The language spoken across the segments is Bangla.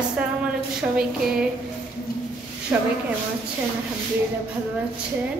আসসালামু আলাইকুম সবাইকে। সবাই কেমন আছেন? আলহামদুলিল্লাহ ভালো আছেন।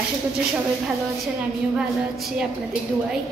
আশা করছি সবাই ভালো আছেন, আমিও ভালো আছি আপনাদের দোয়ায়।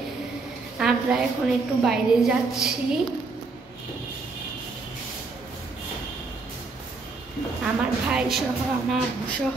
আমরা এখন একটু বাইরে যাচ্ছি, আমার ভাই সহ আমার আম্মু সহ।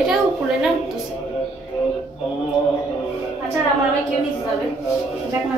এটা উপরে না উঠতেছে। আচ্ছা আমার ভাই কেউ নিতে যাবে দেখ না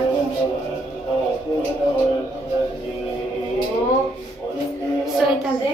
ও সইতালে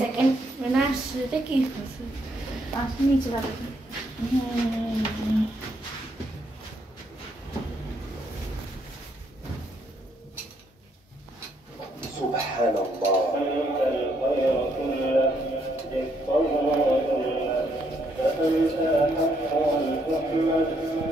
সেকেন্ড না সেটা কি আছে আসলে নিচে যাবে। سبحان الله فأنت أحق أن تحمد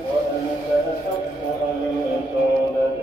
وأنت أحق أن تعبد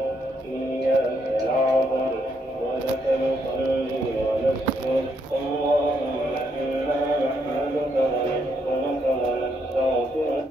إياك نعبد ولك نصلي ونسجد اللهم إنا نحمدك ونشكرك ونستغفرك.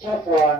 عفوا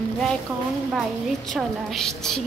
আমরা এখন বাইরে চলে আসছি।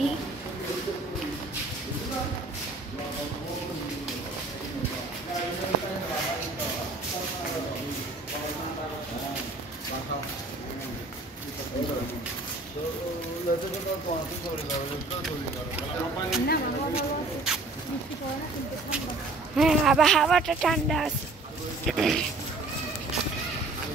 হ্যাঁ আবার হাওয়াটা ঠান্ডা আছে।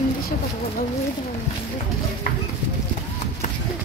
ইংলিশে কথা বলবো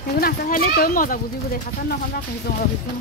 এখন আশা খাইলে তই মজা বুঝিব দে খাতার নখন রাখি মজা বুঝবো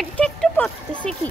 একটু একটু পড়তেছে কি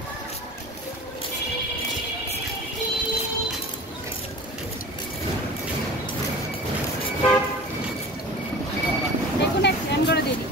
দেখুন এক ফ্যান করে দিই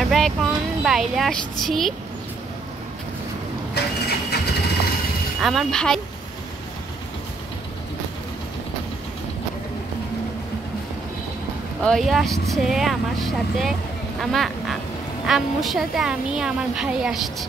আমরা এখন বাইরে আসছি। আমার ভাই ওই আসছে আমার সাথে, আমার আম্মুর সাথে আমি আমার ভাই আসছি।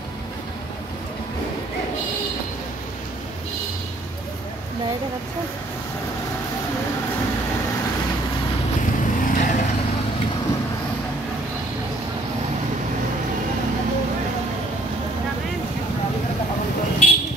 বাইরে দেখাচ্ছে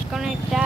এখন একটা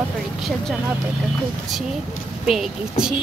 অটো রিক্সার জন্য অপেক্ষা করছি, পেয়ে গেছি।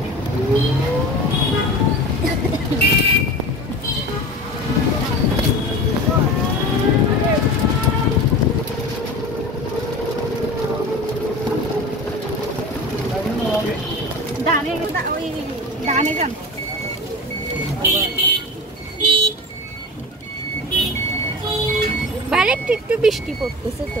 একটু একটু বৃষ্টি পড়তেছে তো।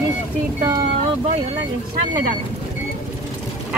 মিষ্টি তো ভয় লাগে, সামনে দাঁড়া।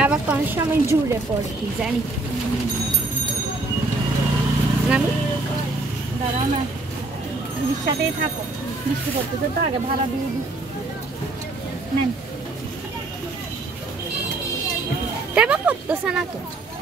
আবার কোন সময় জুড়ে পড়ে কি জানি। আমি দাঁড়াও না, রিক্সাতেই থাকো। বৃষ্টি পড়তেছে তো, আগে ভাড়া দিয়ে দিই। নেন, তেমন পড়তেছে না তো।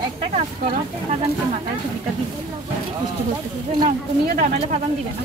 একটা কাজ করো, ফাজানকে মাথায় ছবিটা দিই। বৃষ্টি পড়তেছে না, তুমিও দাঁড়ালে ফাজান দিবে না।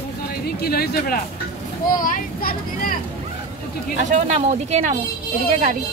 আসো, নামো, ওদিকে নামো, এদিকে গাড়ি।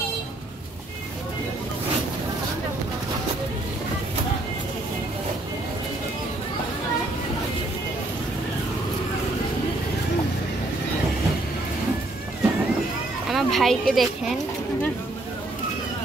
আমার ভাইকে দেখেন,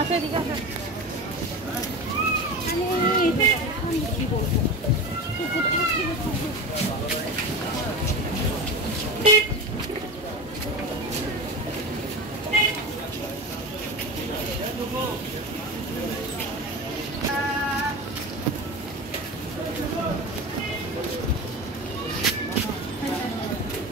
আসো এদিকে আসো। কি বলবো,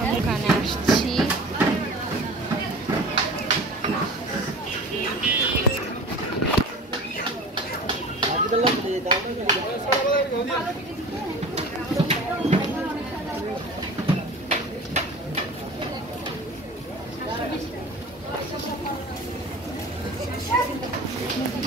আমি এখানে আসছি।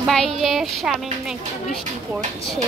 বাইরে সামান্য একটু বৃষ্টি পড়ছে,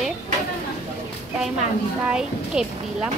তাই মাথায় কেপ দিলাম।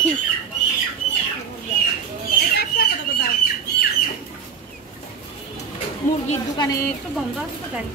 কি মুরগির দোকানে একটু গন্ধ আছে তো, তাই।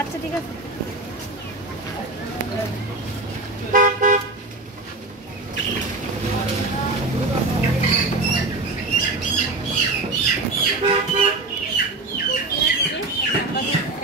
আচ্ছা ঠিক আছে।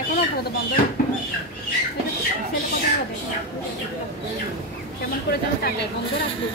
এখনো আপাতত বন্ধ। কেমন করে যেন টাকা বন্ধ রাখতে